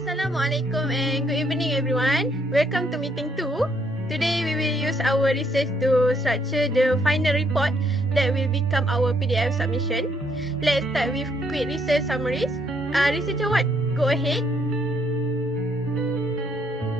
Assalamualaikum and good evening everyone. Welcome to meeting 2. Today we will use our research to structure the final report that will become our PDF submission. Let's start with quick research summaries. Researcher 1, go ahead.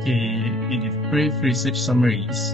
Okay, in the brief research summaries,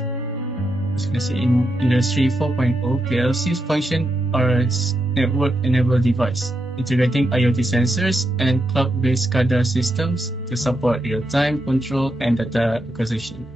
as you can see in Industry 4.0, PLCs function as network-enabled device, integrating IoT sensors and cloud-based SCADA systems to support real-time control and data acquisition.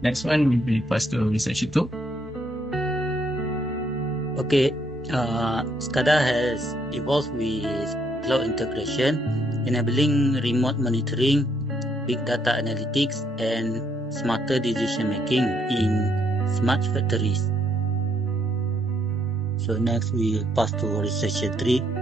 Next one will be passed to researcher 2. Okay, SCADA has evolved with cloud integration, enabling remote monitoring, big data analytics, and smarter decision-making in smart factories. So next we pass to researcher 3.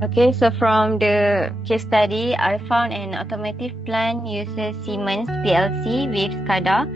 Okay, so from the case study, I found an automotive plant uses Siemens PLC with SCADA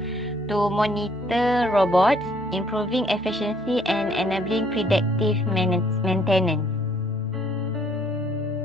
to monitor robots, improving efficiency and enabling predictive maintenance.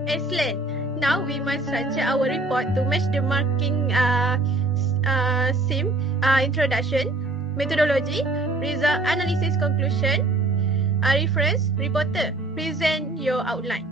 Excellent. Now we must structure our report to match the marking introduction, methodology, result analysis conclusion, reference, reporter. Present your outline.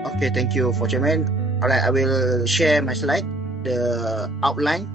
Okay, thank you for Chairman. Alright, I will share my slide, the outline.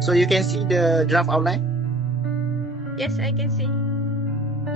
So you can see the draft outline? Yes, I can see.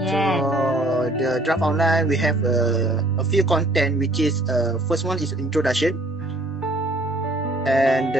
Yes. So the draft outline, we have a few content, which is first one is introduction, and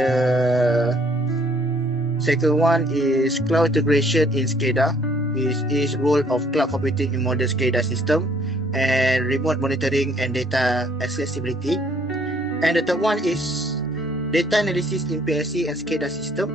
second one is cloud integration in SCADA, which is role of cloud computing in modern SCADA system, and remote monitoring and data accessibility. And the third one is data analysis in PLC and SCADA system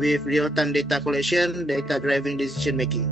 with real-time data collection, data driving decision making.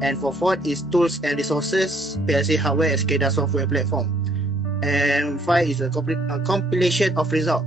And for fourth is tools and resources, PLC hardware and SCADA software platform. And 5 is a compilation of result,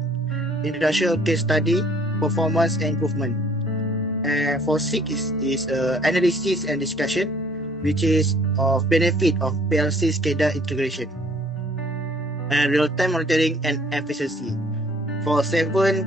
introduction case study, performance and improvement. And for 6 is analysis and discussion, which is of benefit of PLC SCADA integration, and real-time monitoring and efficiency. For 7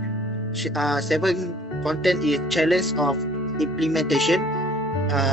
content is challenge of implementation,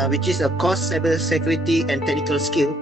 which is a cost, cyber security and technical skill.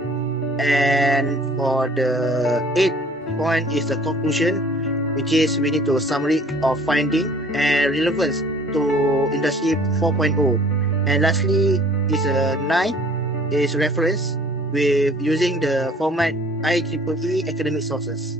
And for the 8th point is the conclusion, which is we need to summary of finding and relevance to industry 4.0. And lastly is 9 is reference with using the format IEEE academic sources.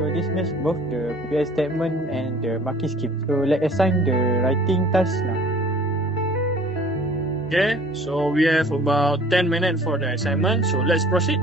So this matches both the PDF statement and the marking scheme. So let's assign the writing task now. Okay, so we have about 10 minutes for the assignment. So let's proceed.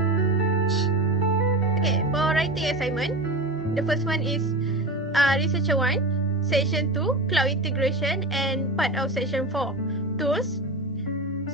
Okay, for writing assignment, the first one is researcher 1. Section 2, cloud integration, and part of section 4, tools.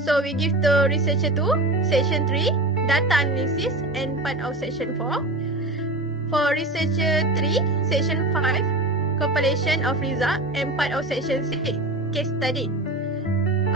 So we give to researcher 2, section 3, data analysis, and part of section 4. For researcher 3, section 5, compilation of result, and part of section 6, case study.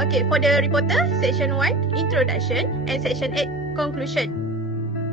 Okay, for the reporter, section 1, introduction, and section 8, conclusion.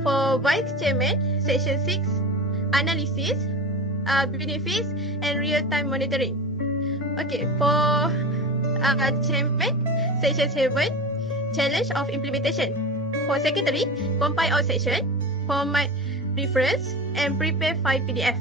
For vice chairman, section 6, analysis, benefits and real-time monitoring. Okay, for chairman, section 7, challenge of implementation. For secretary, compile all section, format reference, and prepare 5 PDF.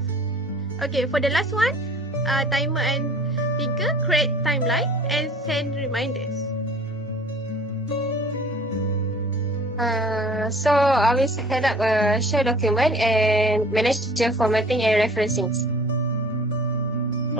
Okay, for the last one, timer and ticker, create timeline and send reminders. So I will set up a share document and manage the formatting and referencing.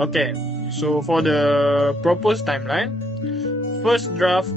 Okay, so for the proposed timeline, first draft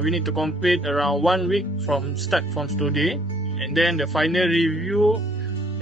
we need to complete around 1 week from today, and then the final review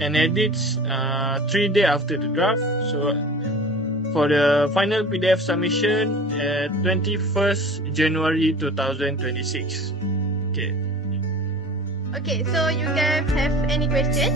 and edits 3 days after the draft. So for the final PDF submission 21st January 2026. Okay. Okay, so you guys have any question?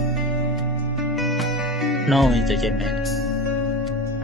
No, Mr. Chairman.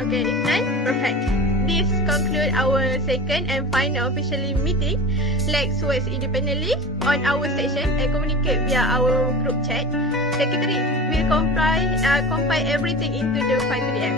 Okay, none? Perfect. this conclude our second and final officially meeting. Let's work independently on our section and communicate via our group chat. Secretary will compile everything into the file PDF.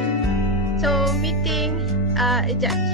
So meeting adjourned.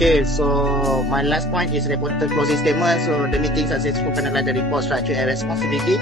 Okay, so my last point is reporter closing statement. So the meeting successfully finalized the report structure and responsibility.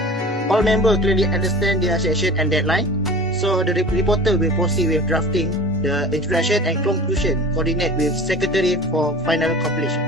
All members clearly understand their session and deadline. So the reporter will proceed with drafting the introduction and conclusion, coordinate with secretary for final completion.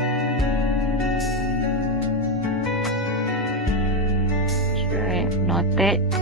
Sure, noted.